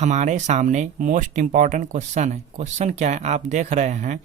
हमारे सामने most important question है। क्वेश्चन क्या है आप देख रहे हैं,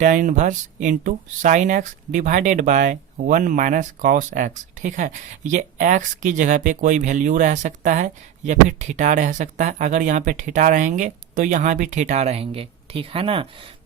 tan inverse into sine x divided by 1 minus cos x. ठीक है, ये x की जगह पे कोई वैल्यू रह सकता है या फिर थीटा रह सकता है। अगर यहाँ पे थीटा रहेंगे तो यहाँ भी थीटा रहेंगे, ठीक है ना।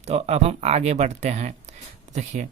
तो अब हम आगे बढ़ते हैं। देखिए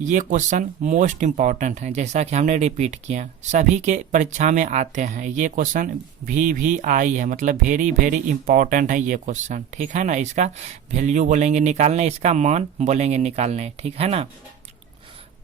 ये क्वेश्चन मोस्ट इम्पॉर्टेंट है, जैसा कि हमने रिपीट किया, सभी के परीक्षा में आते हैं ये क्वेश्चन। भी आई है, मतलब वेरी वेरी इंपॉर्टेंट है ये क्वेश्चन, ठीक है ना। इसका वैल्यू बोलेंगे निकालने, इसका मान बोलेंगे निकालने, ठीक है ना।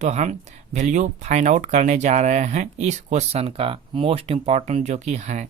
तो हम वैल्यू फाइंड आउट करने जा रहे हैं इस क्वेश्चन का, मोस्ट इम्पॉर्टेंट जो कि है।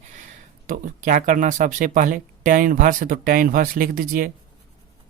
तो क्या करना, सबसे पहले tan इनवर्स है तो tan इनवर्स लिख दीजिए।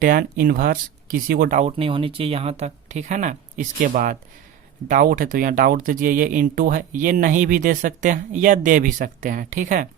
tan इनवर्स, किसी को डाउट नहीं होनी चाहिए यहाँ तक, ठीक है ना। इसके बाद डाउट है तो यहाँ डाउट दीजिए, ये इंटू है, ये नहीं भी दे सकते हैं या दे भी सकते हैं, ठीक है।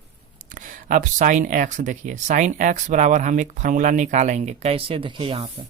अब साइन एक्स देखिए, साइन एक्स बराबर हम एक फार्मूला निकालेंगे। कैसे, देखिए यहाँ पे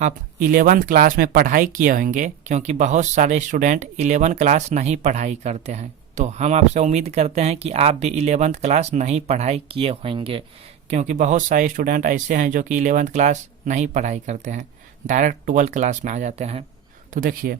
आप 11th क्लास में पढ़ाई किए होंगे, क्योंकि बहुत सारे स्टूडेंट 11th क्लास नहीं पढ़ाई करते हैं। तो हम आपसे उम्मीद करते हैं कि आप भी 11th क्लास नहीं पढ़ाई किए होंगे, क्योंकि बहुत सारे स्टूडेंट ऐसे हैं जो कि 11th क्लास नहीं पढ़ाई करते हैं, डायरेक्ट 12th क्लास में आ जाते हैं। तो देखिए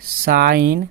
sine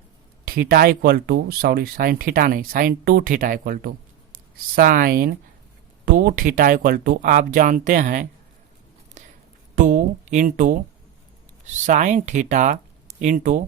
theta equal to, sorry sine theta नहीं, sine 2 theta equal to, sine 2 theta equal to, आप जानते हैं 2 into sine theta into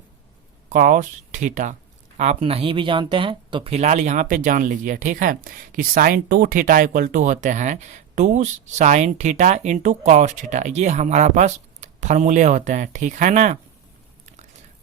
cos theta. आप नहीं भी जानते हैं तो फिलहाल यहाँ पे जान लीजिए, ठीक है, कि साइन 2 थीटा इक्वल टू होते हैं 2 sign theta into cos theta. ये हमारा पास फार्मूले होते हैं, ठीक है ना।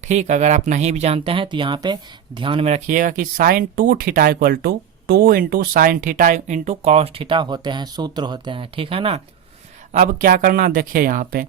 ठीक, अगर आप नहीं भी जानते हैं तो यहाँ पे ध्यान में रखिएगा कि sine 2 theta equal to 2 into sine theta into cos theta होते हैं, सूत्र होते हैं, ठीक है ना। अब क्या करना, देखिए यहाँ पे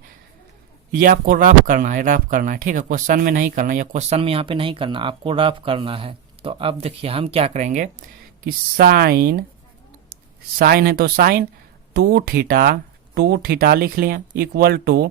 ये आपको रफ करना है, रफ करना है, ठीक है, क्वेश्चन में नहीं करना, या क्वेश्चन में यहाँ पे नहीं करना, आपको रफ करना है। तो अब देखिए हम क्या करेंगे कि साइन है तो साइन 2 थीटा लिख लिया equal to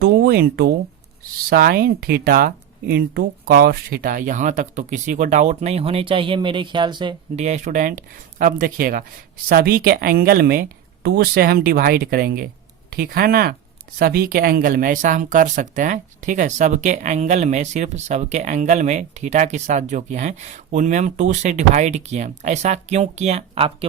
2 into sine theta into cos theta. यहाँ तक तो किसी को डाउट नहीं होनी चाहिए मेरे ख्याल से डियर स्टूडेंट। अब देखिएगा सभी के एंगल में 2 से हम डिवाइड करेंगे, ठीक है ना, सभी के एंगल में ऐसा हम कर सकते हैं, ठीक है। सबके एंगल में, सिर्फ सबके एंगल में थीटा के साथ जो किए हैं उनमें हम 2 से डिवाइड किए। ऐसा क्यों किया, आपके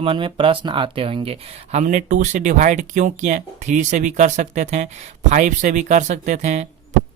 मन में प्रश्न आते होंगे। हमने 2 से डिवाइड क्यों किए, 3 से भी कर सकते थे, 5 से भी कर सकते थे,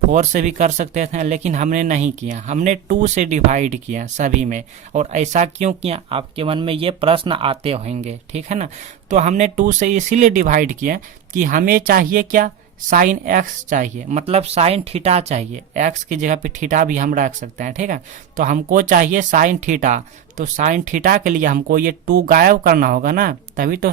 4 से भी कर सकते थे, लेकिन हमने नहीं किया, हमने 2 से डिवाइड किया सभी में। और ऐसा क्यों किया, आपके मन में ये प्रश्न आते होंगे, ठीक है ना। तो हमने 2 से इसीलिए डिवाइड किया कि हमें चाहिए क्या, साइन एक्स चाहिए, मतलब साइन थीटा चाहिए। एक्स की जगह पे थीटा भी हम रख सकते हैं, ठीक है। तो हमको चाहिए साइन थीटा, तो साइन थीटा के लिए हमको ये 2 गायब करना होगा ना, तभी तो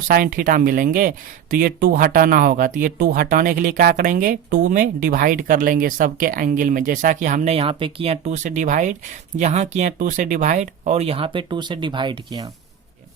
साइन थीटा मिलेंगे। तो ये 2 हटाना होगा, तो ये 2 हटाने के लिए क्या करेंगे, 2 में डिवाइड कर लेंगे सबके एंगल में, जैसा कि हमने यहाँ पे किया 2 से डिवाइड, यहाँ किया 2 से डिवाइड, और यहाँ पे 2 से डिवाइड किया।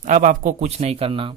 अब आपको कुछ नहीं करना,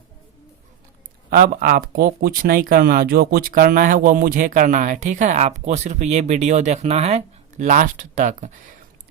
अब आपको कुछ नहीं करना, जो कुछ करना है वो मुझे करना है, ठीक है। आपको सिर्फ ये वीडियो देखना है लास्ट तक।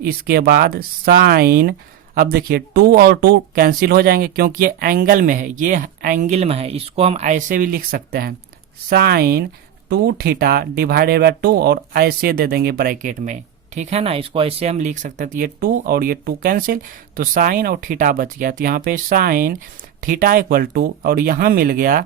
इसके बाद साइन, अब देखिए 2 और 2 कैंसिल हो जाएंगे, क्योंकि ये एंगल में है, ये एंगल में है, इसको हम ऐसे भी लिख सकते हैं, साइन 2 थीटा डिवाइडेड बाय 2, और ऐसे दे देंगे ब्रैकेट में, ठीक है ना। इसको ऐसे हम लिख सकते हैं, तो ये 2 और ये 2 कैंसिल, तो साइन और थीटा बच गया। तो यहाँ पे साइन थीटा इक्वल टू, और यहाँ मिल गया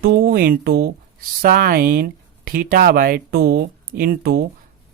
2 into sine theta by 2 into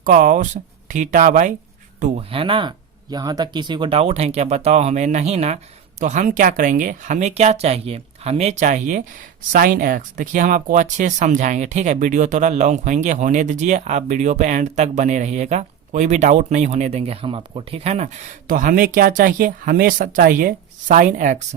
cos theta by 2, है ना। यहाँ तक किसी को डाउट है क्या, बताओ हमें, नहीं ना। तो हम क्या करेंगे, हमें क्या चाहिए, हमें चाहिए साइन एक्स। देखिए हम आपको अच्छे से समझाएंगे, ठीक है। वीडियो थोड़ा लॉन्ग होने दीजिए, आप वीडियो पे एंड तक बने रहिएगा, कोई भी डाउट नहीं होने देंगे हम आपको, ठीक है ना। तो हमें क्या चाहिए, हमें चाहिए साइन एक्स।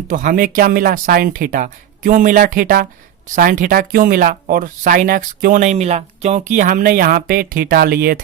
तो हमें क्या मिला, साइन थीटा। क्यों मिला थीटा, साइन थीटा क्यों मिला, और साइन एक्स क्यों नहीं मिला, क्योंकि हमने यहाँ पे थीटा लिए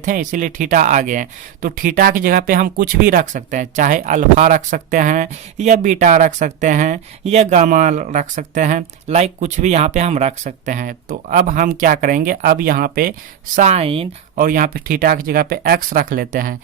थे, इसीलिए थीटा आ गए हैं। तो थीटा की जगह पे हम कुछ भी रख सकते हैं, चाहे अल्फा रख सकते हैं, या बीटा रख सकते हैं, या गामा रख सकते हैं, लाइक कुछ भी यहाँ पे हम रख सकते हैं। तो अब हम क्या करेंगे, अब यहाँ पे साइन और यहाँ पे थीटा की जगह पे एक्स रख लेते हैं,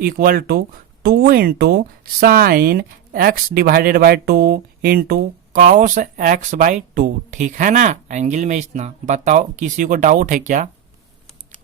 equal to 2 into sine x divided by 2 into cos x by 2, ठीक है ना। एंगल में इतना बताओ, किसी को डाउट है क्या,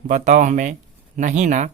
बताओ हमें, नहीं ना।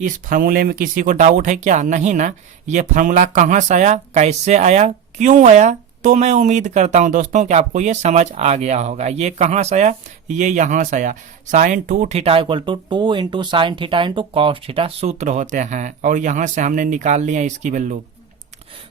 इस फार्मूले में किसी को डाउट है क्या, नहीं ना। ये फार्मूला कहाँ से आया, कैसे आया, क्यों आया, तो मैं उम्मीद करता हूं दोस्तों कि आपको ये समझ आ गया होगा। ये कहाँ से आया, ये यहाँ से आया। Sine 2 theta equal to 2 into sine theta into cos theta सूत्र होते हैं, और यहाँ से हमने निकाल लिया इसकी वैल्यू।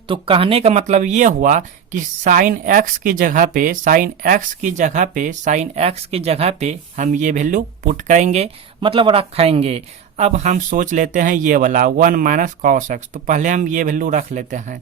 तो कहने का मतलब ये हुआ कि साइन एक्स की जगह पे, साइन एक्स की जगह पे, साइन एक्स की जगह पे हम ये वैल्यू पुट करेंगे, मतलब रखेंगे। अब हम सोच लेते हैं ये वाला 1 माइनस कॉस एक्स, तो पहले हम ये वैल्यू रख लेते हैं।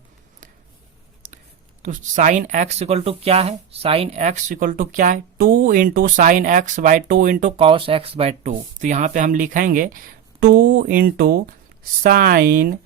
तो साइन एक्स इक्वल टू क्या है, साइन एक्स इक्वल टू क्या है, 2 into sine x by 2 into cos x by 2। तो यहाँ पे हम लिखेंगे 2 into sine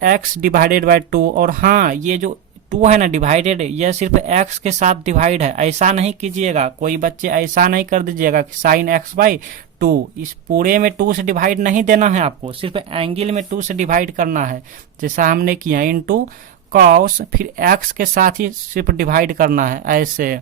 x divided by 2। और हाँ, ये जो 2 है ना डिवाइडेड, यह सिर्फ x के साथ डिवाइड है, ऐसा नहीं कीजिएगा, कोई बच्चे ऐसा नहीं कर दीजिएगा कि साइन एक्स बाई 2, इस पूरे में 2 से डिवाइड नहीं देना है आपको, सिर्फ एंगल में 2 से डिवाइड करना है, जैसा हमने किया इंटू कॉस, फिर x के साथ ही सिर्फ डिवाइड करना है ऐसे।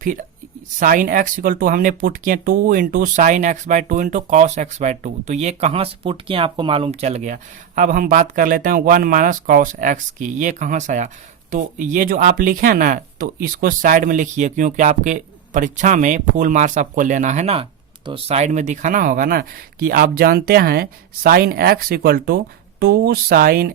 फिर साइन एक्स इक्वल टू हमने पुट किया 2 into sine x by 2 into cos x by 2। तो ये कहाँ से पुट किया आपको मालूम चल गया। अब हम बात कर लेते हैं 1 माइनस कॉस एक्स की, ये कहाँ से आया। तो ये जो आप लिखे हैं ना, तो इसको साइड में लिखिए, क्योंकि आपके परीक्षा में फुल मार्क्स आपको लेना है ना, तो साइड में दिखाना होगा ना कि आप जानते हैं sine x equal to 2 sine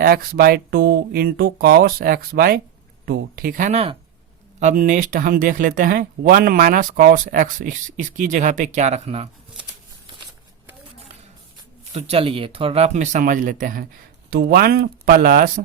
x by 2 into cos x by 2, ठीक है ना। अब नेक्स्ट हम देख लेते हैं 1 माइनस कॉस एक्स, इसकी जगह पे क्या रखना। तो चलिए थोड़ा रफ में समझ लेते हैं। तो 1 plus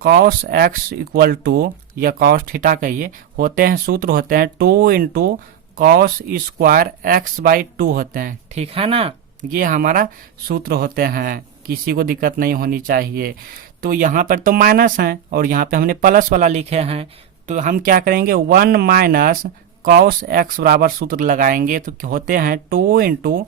cos x equal to, या कॉस थीटा कहिए, होते हैं, सूत्र होते हैं 2 into cos square x by 2 होते हैं, ठीक है ना। ये हमारा सूत्र होते हैं, किसी को दिक्कत नहीं होनी चाहिए। तो यहाँ पर तो माइनस है और यहाँ पे हमने प्लस वाला लिखे हैं, तो हम क्या करेंगे 1 माइनस कॉस एक्स बराबर सूत्र लगाएंगे, तो होते हैं 2 into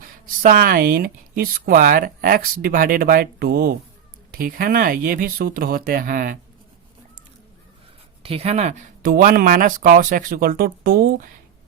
sine square x divided by 2, ठीक है ना। ये भी सूत्र होते हैं, ठीक है ना। तो 1 minus cos x equal to 2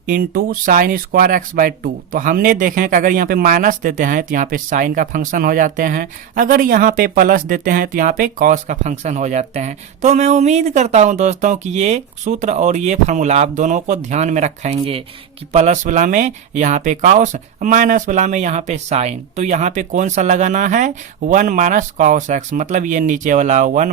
into sine square x by 2। तो हमने देखें कि अगर यहाँ पे माइनस देते हैं तो यहाँ पे साइन का फंक्शन हो जाते हैं, अगर यहाँ पे प्लस देते हैं तो यहाँ पे कॉस का फंक्शन हो जाते हैं। तो मैं उम्मीद करता हूँ दोस्तों कि ये सूत्र और ये फार्मूला आप दोनों को ध्यान में रखेंगे कि प्लस वाला में यहाँ पे कॉस, माइनस वाला में यहाँ पे साइन। तो यहाँ पे कौन सा लगाना है 1 माइनस कॉस एक्स, मतलब ये नीचे वाला 1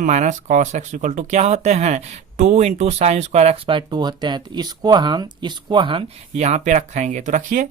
minus cos x equal to क्या होते हैं 2 into sine square x by 2 होते हैं। तो इसको हम यहाँ पे रखेंगे, तो रखिए।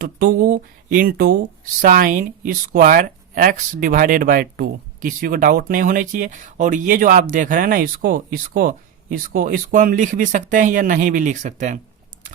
तो 2 into sine square x divided by 2, किसी को डाउट नहीं होने चाहिए। और ये जो आप देख रहे हैं ना, इसको हम लिख भी सकते हैं या नहीं भी लिख सकते हैं।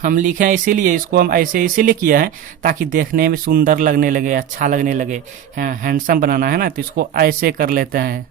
हम लिखे हैं इसीलिए, इसको हम ऐसे इसीलिए किया है ताकि देखने में सुंदर लगने लगे, अच्छा लगने लगे, हैंडसम बनाना है ना। तो इसको ऐसे कर लेते हैं,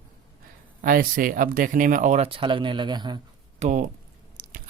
ऐसे, अब देखने में और अच्छा लगने लगे हैं। तो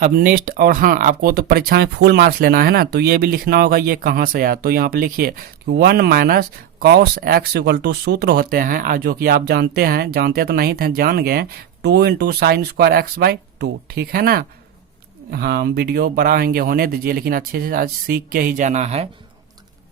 अब नेक्स्ट, और हाँ, आपको तो परीक्षा में फुल मार्क्स लेना है ना, तो ये भी लिखना होगा ये कहाँ से आया। तो यहाँ पे लिखिए कि 1 minus cos x equal to सूत्र होते हैं, जो कि आप जानते हैं, जानते तो नहीं थे, जान गए, 2 into sine square x by 2, ठीक है ना। हाँ, वीडियो बड़ा होने दीजिए, लेकिन अच्छे से आज सीख के ही जाना है,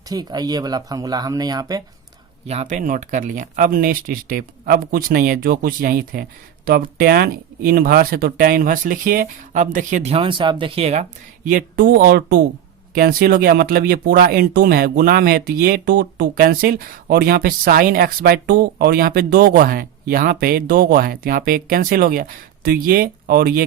ठीक। ये वाला फार्मूला हमने यहाँ पे नोट कर लिया। अब नेक्स्ट स्टेप, अब कुछ नहीं है, जो कुछ यहीं थे। तो अब tan इनवर्स है, तो tan इनवर्स लिखिए। अब देखिए ध्यान से, आप देखिएगा, ये 2 और 2 कैंसिल हो गया, मतलब ये पूरा इन 2 में है, गुना में है, तो ये 2 कैंसिल। और यहाँ पे साइन एक्स बाई 2, और यहाँ पे 2 गो हैं, यहाँ पे 2 गो हैं, तो यहाँ पे एक कैंसिल हो गया। तो ये और ये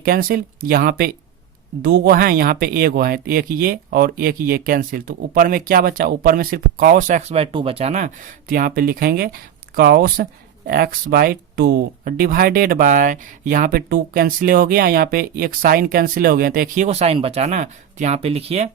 कैंसिल, यहाँ पे 2 गो हैं, यहाँ पे 1 गो है, तो एक ये और एक ये कैंसिल। तो ऊपर में क्या बचा, ऊपर में सिर्फ कॉस एक्स बाई 2 बचा ना। तो यहाँ पे लिखेंगे cos x by 2 divided by, यहाँ पे 2 कैंसिल हो गया, यहाँ पे एक साइन कैंसिल हो गया, तो एक ही को साइन बचा ना। तो यहाँ पे लिखिए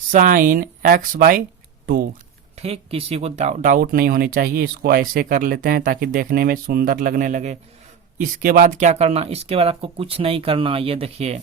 साइन एक्स बाई 2, ठीक। किसी को डाउट नहीं होनी चाहिए, इसको ऐसे कर लेते हैं ताकि देखने में सुंदर लगने लगे। इसके बाद क्या करना, इसके बाद आपको कुछ नहीं करना। ये देखिए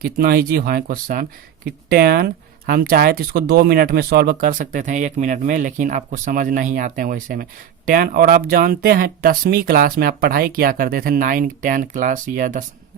कितना ईजी है क्वेश्चन कि tan हम चाहे तो इसको 2 मिनट में सॉल्व कर सकते थे, 1 मिनट में, लेकिन आपको समझ नहीं आते हैं वैसे में। 10 और आप जानते हैं 10वीं क्लास में आप पढ़ाई किया करते थे, 9, 10 क्लास या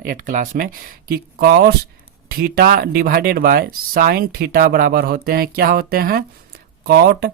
8 क्लास में, कि cos theta divided by sine theta बराबर होते हैं, क्या होते हैं, कॉट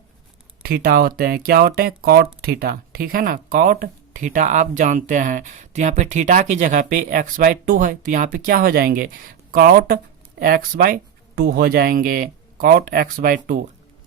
थीटा होते हैं। क्या होते हैं, कॉट थीटा, ठीक है ना, कॉट थीटा आप जानते हैं। तो यहाँ पे थीटा की जगह पे x/2 है, तो यहाँ पे क्या हो जाएंगे, कॉट x/2 हो जाएंगे, कॉट x/2,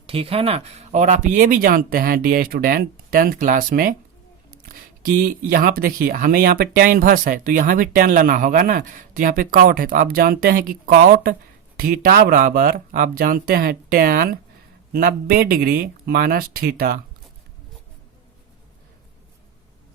ठीक है ना। और आप ये भी जानते हैं डियर स्टूडेंट 10th क्लास में कि यहाँ पे देखिए हमें यहाँ पे tan इनवर्स है, तो यहाँ भी tan लाना होगा ना, तो यहाँ पे कॉट है, तो आप जानते हैं कि कॉट थीटा बराबर आप जानते हैं tan 90 डिग्री माइनस थीटा,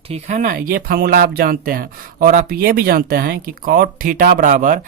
ठीक है ना, ये फार्मूला आप जानते हैं। और आप ये भी जानते हैं कि कॉट थीटा बराबर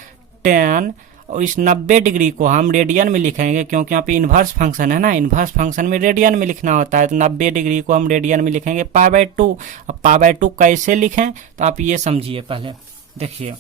tan, और इस 90 डिग्री को हम रेडियन में लिखेंगे, क्योंकि यहाँ पे इन्वर्स फंक्शन है ना, इन्वर्स फंक्शन में रेडियन में लिखना होता है, तो 90 डिग्री को हम रेडियन में लिखेंगे π/2। अब π/2 कैसे लिखें, तो आप ये समझिए। पहले देखिए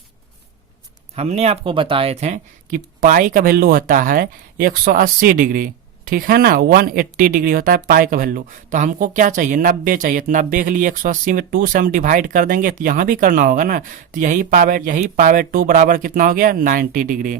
हमने आपको बताए थे कि पाई का वैल्यू होता है 180 डिग्री, ठीक है ना, 180 डिग्री होता है पाई का वैल्यू। तो हमको क्या चाहिए, 90 चाहिए, तो 90 के लिए 180 में 2 से हम डिवाइड कर देंगे, तो यहाँ भी करना होगा ना, तो यही π/2 बराबर कितना हो गया, 90 डिग्री।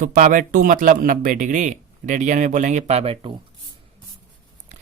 तो π/2 मतलब 90 डिग्री, रेडियन में बोलेंगे π/2।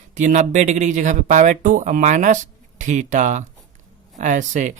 तो ये 90 डिग्री की जगह पे π/2 और माइनस थीटा, ऐसे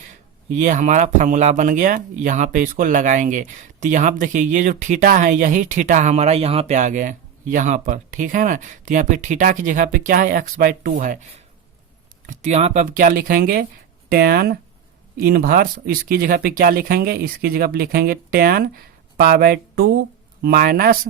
ये हमारा फार्मूला बन गया। यहाँ पे इसको लगाएंगे, तो यहाँ पे देखिए ये जो थीटा है, यही थीटा हमारा यहाँ पे आ गया, यहाँ पर, ठीक है ना। तो यहाँ पे थीटा की जगह पे क्या है, x/2 है, तो यहाँ पे अब क्या लिखेंगे, tan इनवर्स, इसकी जगह पे क्या लिखेंगे, इसकी जगह पे लिखेंगे tan π/2 माइनस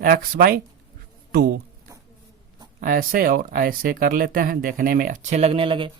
x/2, ऐसे और ऐसे कर लेते हैं, देखने में अच्छे लगने लगे।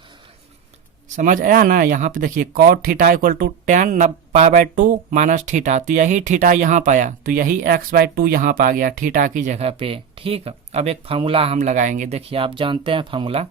समझ आया ना। यहाँ पे देखिए cot theta equal to tan π/2 minus theta, तो यही थीटा यहाँ पाया, तो यही x/2 यहाँ पा गया थीटा की जगह पे, ठीक। अब एक फार्मूला हम लगाएंगे, देखिए आप जानते हैं फार्मूला,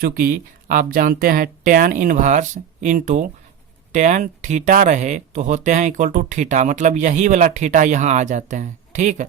चूंकि आप जानते हैं tan inverse into tan theta रहे तो होते हैं इक्वल टू थीटा, मतलब यही वाला थीटा यहाँ आ जाते हैं, ठीक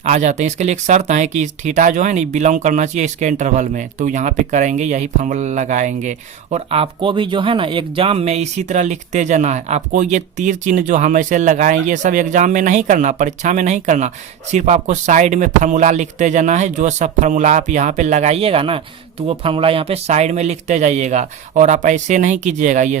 आ जाते हैं। इसके लिए एक शर्त है कि थीटा जो है ना बिलोंग करना चाहिए इसके इंटरवल में, तो यहाँ पे करेंगे, यही फार्मूला लगाएंगे। और आपको भी जो है ना एग्जाम में इसी तरह लिखते जाना है, आपको ये तीर चिन्ह जो हम ऐसे लगाएं ये सब एग्जाम में नहीं करना, परीक्षा में नहीं करना, सिर्फ आपको साइड में फार्मूला लिखते जाना है। जो सब फार्मूला आप यहाँ पे लगाइएगा ना, तो वो फार्मूला यहाँ पे साइड में लिखते जाइएगा, और आप ऐसे नहीं कीजिएगा, ये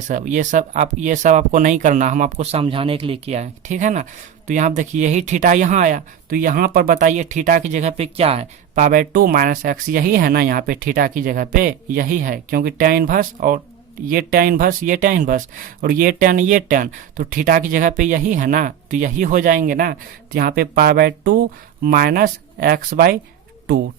सब आपको नहीं करना, हम आपको समझाने के लिए किया है, ठीक है ना। तो यहाँ देखिए यही थीटा यहाँ आया, तो यहाँ पर बताइए थीटा की जगह पे क्या है, π/2 माइनस x, यही है ना, यहाँ पे थीटा की जगह पे यही है, क्योंकि tan इनवर्स और ये tan इनवर्स, ये tan इनवर्स और ये tan, तो थीटा की जगह पे यही है ना, तो यही हो जाएंगे ना। तो यहाँ पे π/2 माइनस x/2,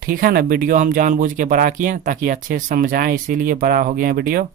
ठीक है ना। वीडियो हम जानबूझ के बड़ा किए ताकि अच्छे से समझाएं, इसीलिए बड़ा हो गया वीडियो।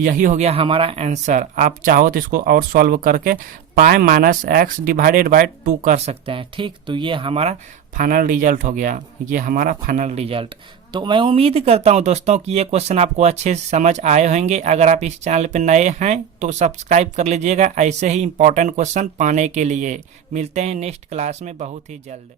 यही हो गया हमारा आंसर। आप चाहो तो इसको और सॉल्व करके pi minus x divided by 2 कर सकते हैं, ठीक। तो ये हमारा फाइनल रिजल्ट हो गया, ये हमारा फाइनल रिजल्ट। तो मैं उम्मीद करता हूं दोस्तों कि ये क्वेश्चन आपको अच्छे से समझ आए होंगे। अगर आप इस चैनल पर नए हैं तो सब्सक्राइब कर लीजिएगा ऐसे ही इंपॉर्टेंट क्वेश्चन पाने के लिए। मिलते हैं नेक्स्ट क्लास में बहुत ही जल्द।